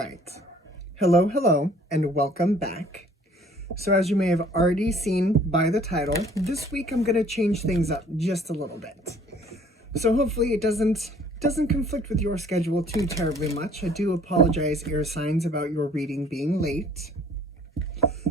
right. Hello, and welcome back. So as you may have already seen by the title, this week I'm going to change things up just a little bit. So hopefully it doesn't conflict with your schedule too terribly much. I do apologize, air signs, about your reading being late.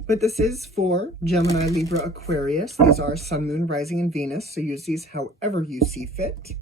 But this is for Gemini, Libra, Aquarius. These are Sun, Moon, Rising, and Venus, so use these however you see fit.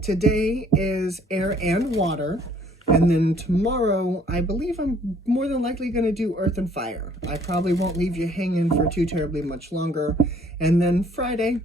Today is air and water. And then tomorrow, I believe I'm more than likely going to do earth and fire. I probably won't leave you hanging for too terribly much longer. And then Friday,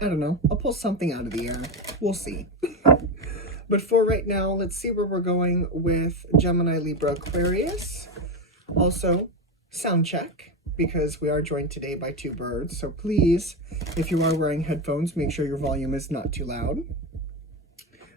I don't know, I'll pull something out of the air. We'll see. But for right now, let's see where we're going with Gemini, Libra, Aquarius. Also, sound check, because we are joined today by two birds. So please, if you are wearing headphones, make sure your volume is not too loud.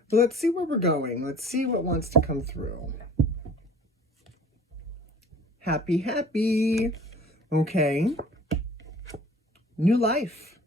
But let's see where we're going. Let's see what wants to come through. Happy. Okay. New life.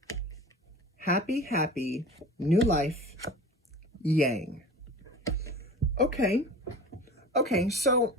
Happy. New life. Yang. Okay, so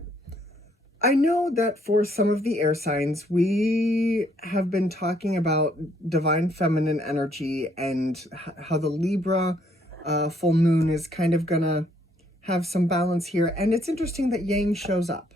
I know that for some of the air signs, we have been talking about divine feminine energy and how the Libra full moon is kind of gonna have some balance here. And it's interesting that Yang shows up,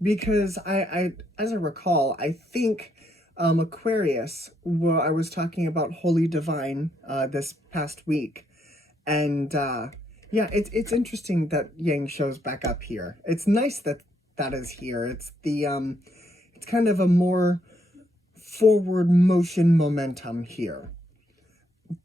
because I as I recall, I think Aquarius, well, I was talking about Holy Divine this past week. And yeah, it's interesting that Yang shows back up here. It's nice that that is here. It's the it's kind of a more forward motion momentum here.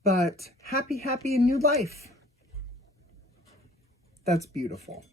But happy and new life. That's beautiful.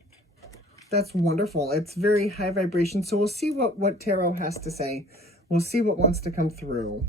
That's wonderful. It's very high vibration. So we'll see what tarot has to say. We'll see what wants to come through.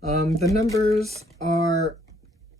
The numbers are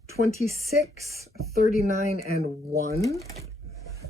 26, 39, and 1.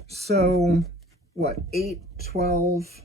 So what? 8, 12,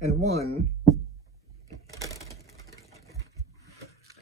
and 1.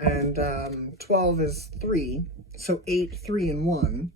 And 12 is 3, so 8, 3, and 1.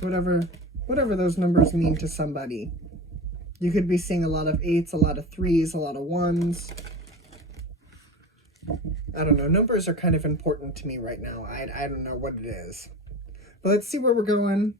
Whatever those numbers mean to somebody. You could be seeing a lot of 8s, a lot of 3s, a lot of 1s. I don't know. Numbers are kind of important to me right now. I don't know what it is. But let's see where we're going.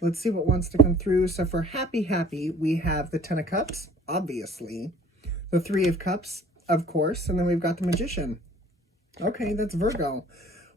Let's see what wants to come through. So for happy, we have the 10 of Cups, obviously. The 3 of Cups, of course, and then we've got the Magician. Okay, that's Virgo.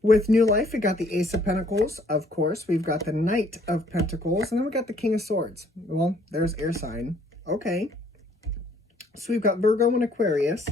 With new life, we got the Ace of Pentacles, of course. We've got the Knight of Pentacles, and then we got the King of Swords. Well, there's air sign. Okay. So we've got Virgo and Aquarius.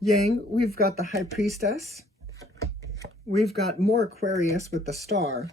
Yang, we've got the High Priestess. We've got more Aquarius with the Star.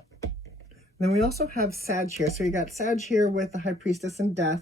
Then we also have Sag here. So we got Sag here with the High Priestess and Death.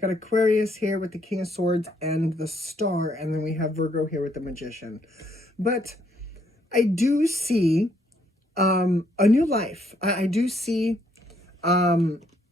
Got Aquarius here with the King of Swords and the Star, and then we have Virgo here with the Magician. But I do see a new life. I do see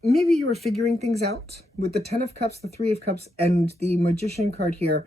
maybe you were figuring things out with the 10 of Cups, the 3 of Cups, and the Magician card here.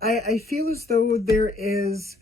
I feel as though there is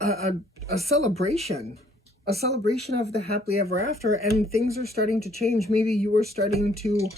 a celebration. A celebration of the happily ever after, and things are starting to change. Maybe you are starting to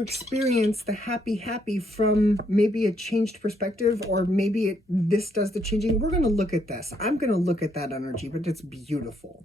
experience the happy from maybe a changed perspective, or maybe this does the changing. We're going to look at this. I'm going to look at that energy, but it's beautiful.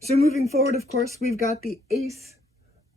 So moving forward, of course, we've got the Ace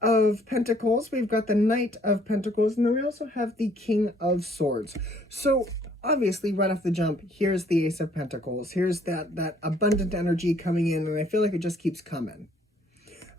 of Pentacles. We've got the Knight of Pentacles, and then we also have the King of Swords. So obviously, right off the jump, here's the Ace of Pentacles. Here's that abundant energy coming in, and I feel like it just keeps coming.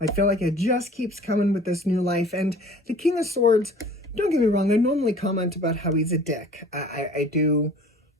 I feel like it just keeps coming with this new life. And the King of Swords, don't get me wrong, I normally comment about how he's a dick. I do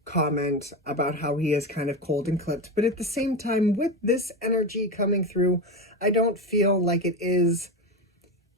comment about how he is kind of cold and clipped. But at the same time, with this energy coming through, I don't feel like it is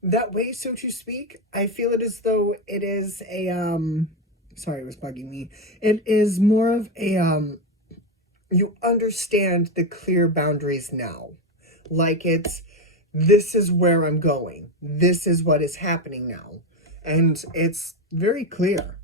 that way, so to speak. I feel it as though it is a, sorry, it was bugging me. It is more of a, you understand the clear boundaries now. Like it's, this is where I'm going. This is what is happening now. And it's very clear.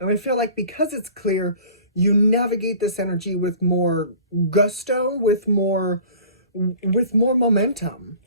And I feel like because it's clear, you navigate this energy with more gusto, with more with more momentum.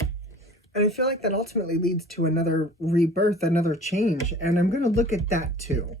And I feel like that ultimately leads to another rebirth, another change. And I'm going to look at that too.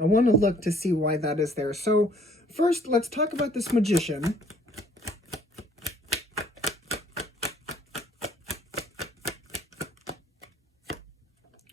I want to look to see why that is there. So first, let's talk about this Magician.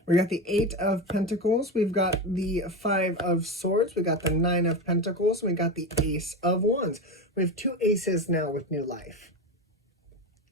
We got the 8 of Pentacles. We've got the 5 of Swords. We got the 9 of Pentacles. We got the Ace of Wands. We have 2 aces now with new life.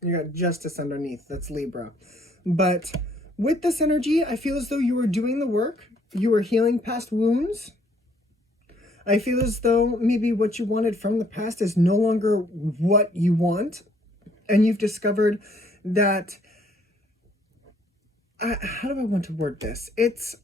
You got Justice underneath. That's Libra. But with this energy, I feel as though you were doing the work. You were healing past wounds. I feel as though maybe what you wanted from the past is no longer what you want. And you've discovered that... how do I want to word this? It's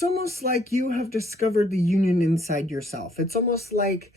almost like you have discovered the union inside yourself. It's almost like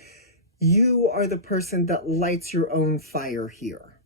you are the person that lights your own fire here.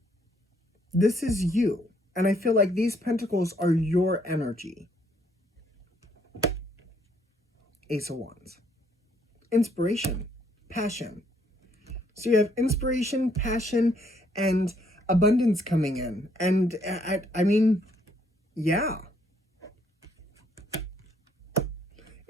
This is you. And I feel like these pentacles are your energy. Ace of Wands. Inspiration. Passion. So you have inspiration, passion, and abundance coming in. And I mean, yeah.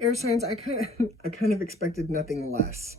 Air signs, I kind of expected nothing less.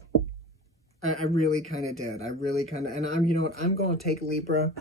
I really kind of did. I really kind of, and you know what, I'm going to take Libra.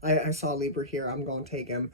I saw Libra here. I'm going to take him.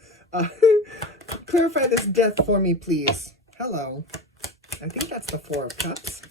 Clarify this death for me, please. Hello. I think that's the 4 of Cups.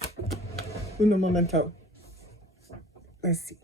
Uno momento. Let's see.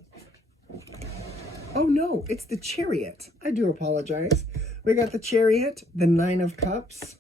Oh no, it's the Chariot. I do apologize. We got the Chariot, the 9 of Cups,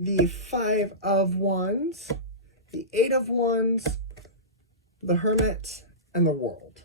the 5 of Wands, the 8 of Wands, the Hermit, and the World.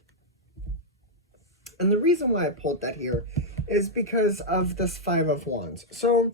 And the reason why I pulled that here is because of this 5 of Wands. So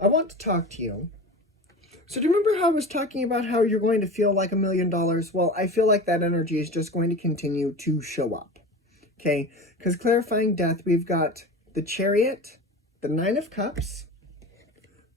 I want to talk to you. So do you remember how I was talking about how you're going to feel like $1 million? Well, I feel like that energy is just going to continue to show up. Okay? Because clarifying death, we've got the Chariot, the 9 of Cups,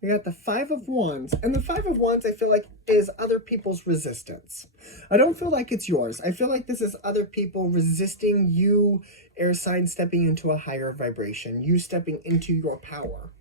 we got the 5 of Wands, and the 5 of Wands I feel like is other people's resistance. I don't feel like it's yours. I feel like this is other people resisting you, air sign, stepping into a higher vibration, you stepping into your power.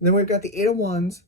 Then we've got the 8 of Wands,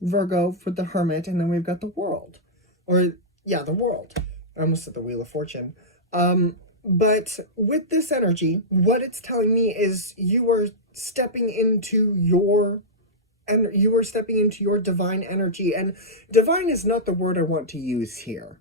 Virgo for the Hermit, and then we've got the World. Or, yeah, the World. I almost said the Wheel of Fortune. But with this energy, what it's telling me is you are stepping into your divine energy. And divine is not the word I want to use here.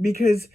Because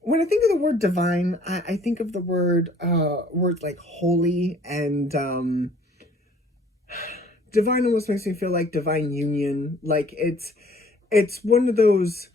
when I think of the word divine, I think of the words like holy, and divine almost makes me feel like divine union. Like it's one of those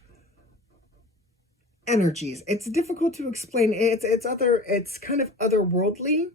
energies. It's difficult to explain. It's kind of otherworldly,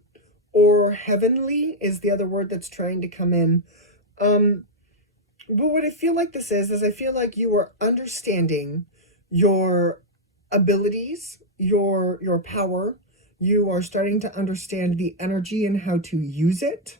or heavenly is the other word that's trying to come in. But what I feel like this is I feel like you are understanding your abilities, your power. You are starting to understand the energy and how to use it.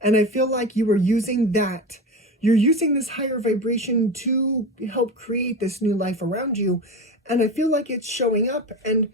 And I feel like you are using that. You're using this higher vibration to help create this new life around you. And I feel like it's showing up. And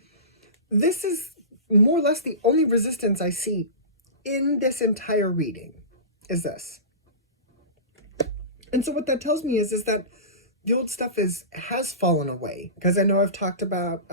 this is more or less the only resistance I see in this entire reading is this. And so what that tells me is that the old stuff has fallen away. Because I know I've talked about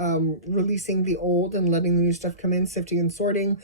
releasing the old and letting the new stuff come in, sifting and sorting.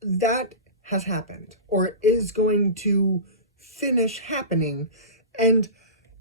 That has happened, or is going to finish happening. And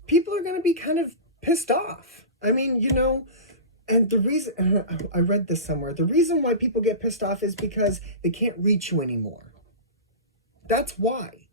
people are going to be kind of pissed off. I mean, you know, and the reason, I read this somewhere, the reason why people get pissed off is because they can't reach you anymore. That's why.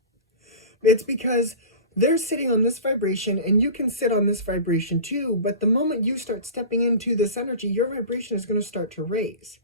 It's because they're sitting on this vibration, and you can sit on this vibration too, but the moment you start stepping into this energy, your vibration is going to start to raise.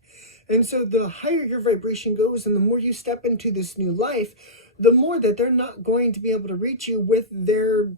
And so the higher your vibration goes, and the more you step into this new life, the more that they're not going to be able to reach you with their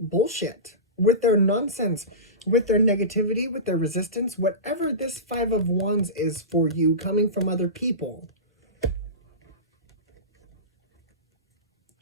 bullshit, with their nonsense, with their negativity, with their resistance, whatever this 5 of Wands is for you coming from other people.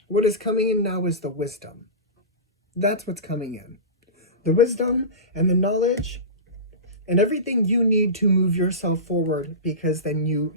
What is coming in now is the wisdom. That's what's coming in. The wisdom and the knowledge and everything you need to move yourself forward, because then you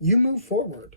move forward.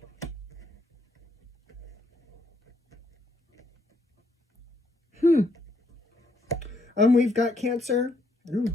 We've got Cancer,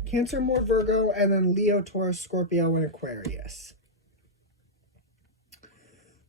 Cancer, more Virgo, and then Leo, Taurus, Scorpio, and Aquarius.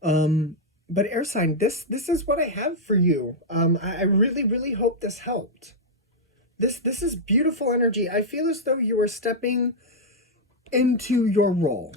But air sign, this is what I have for you. I really, really hope this helped. This is beautiful energy. I feel as though you are stepping into your role.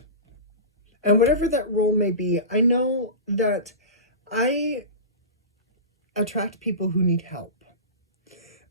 And whatever that role may be, I know that I attract people who need help.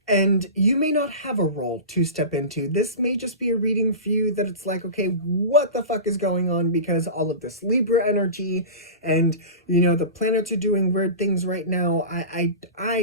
And you may not have a role to step into. This may just be a reading for you that it's like, okay, what the fuck is going on? Because all of this Libra energy and, you know, the planets are doing weird things right now. I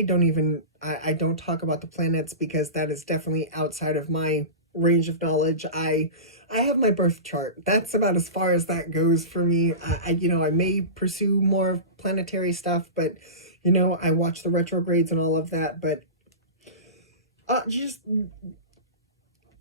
don't talk about the planets because that is definitely outside of my range of knowledge. I have my birth chart. That's about as far as that goes for me. I may pursue more planetary stuff, but, you know, I watch the retrogrades and all of that, but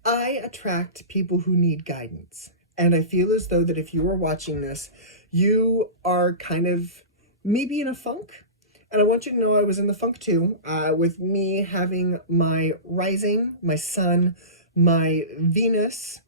I attract people who need guidance. And I feel as though that if you are watching this, you are kind of maybe in a funk. And I want you to know I was in the funk too, with me having my rising, my sun, my Venus,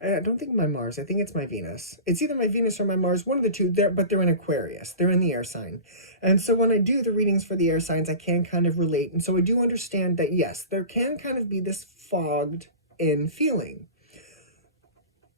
I don't think my Mars. I think it's my Venus. It's either my Venus or my Mars, one of the two. But they're in Aquarius. They're in the air sign. And so when I do the readings for the air signs, I can kind of relate. And so I do understand that, yes, there can kind of be this fogged in feeling.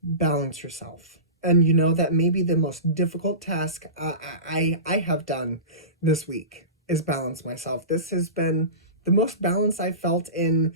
Balance yourself. And you know that may be the most difficult task I have done this week is balance myself. This has been the most balance I've felt in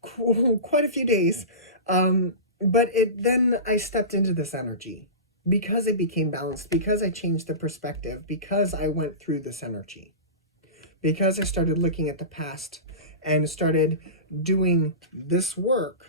quite a few days. But then I stepped into this energy because it became balanced, because I changed the perspective, because I went through this energy, because I started looking at the past and started doing this work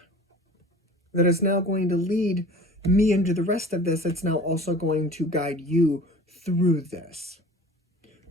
that is now going to lead me into the rest of this. It's now also going to guide you through this.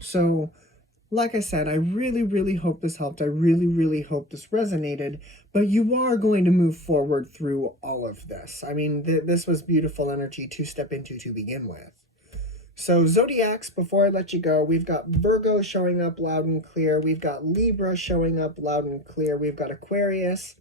So, like I said, I really, really hope this helped. I really, really hope this resonated. But you are going to move forward through all of this. I mean, this was beautiful energy to step into to begin with. So, Zodiacs, before I let you go, we've got Virgo showing up loud and clear. We've got Libra showing up loud and clear. We've got Aquarius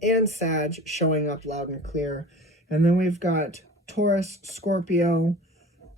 and Sag showing up loud and clear. And then we've got Taurus, Scorpio.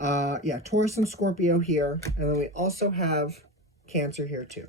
Taurus and Scorpio here. And then we also have Cancer here too.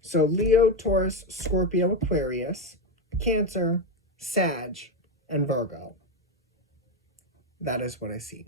So Leo, Taurus, Scorpio, Aquarius, Cancer, Sag, and Virgo. That is what I see.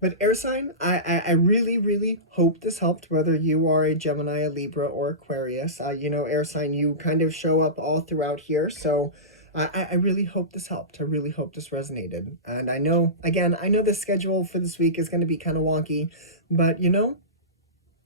But air sign, I really, really hope this helped, whether you are a Gemini, a Libra, or Aquarius. Air sign, you kind of show up all throughout here. So I really hope this helped. I really hope this resonated. And I know the schedule for this week is going to be kind of wonky, but,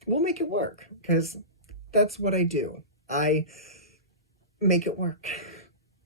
we'll make it work because that's what I do. I make it work.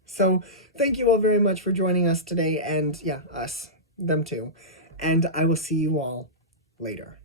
So thank you all very much for joining us today. And yeah, us, them too. And I will see you all later.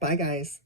Bye, guys.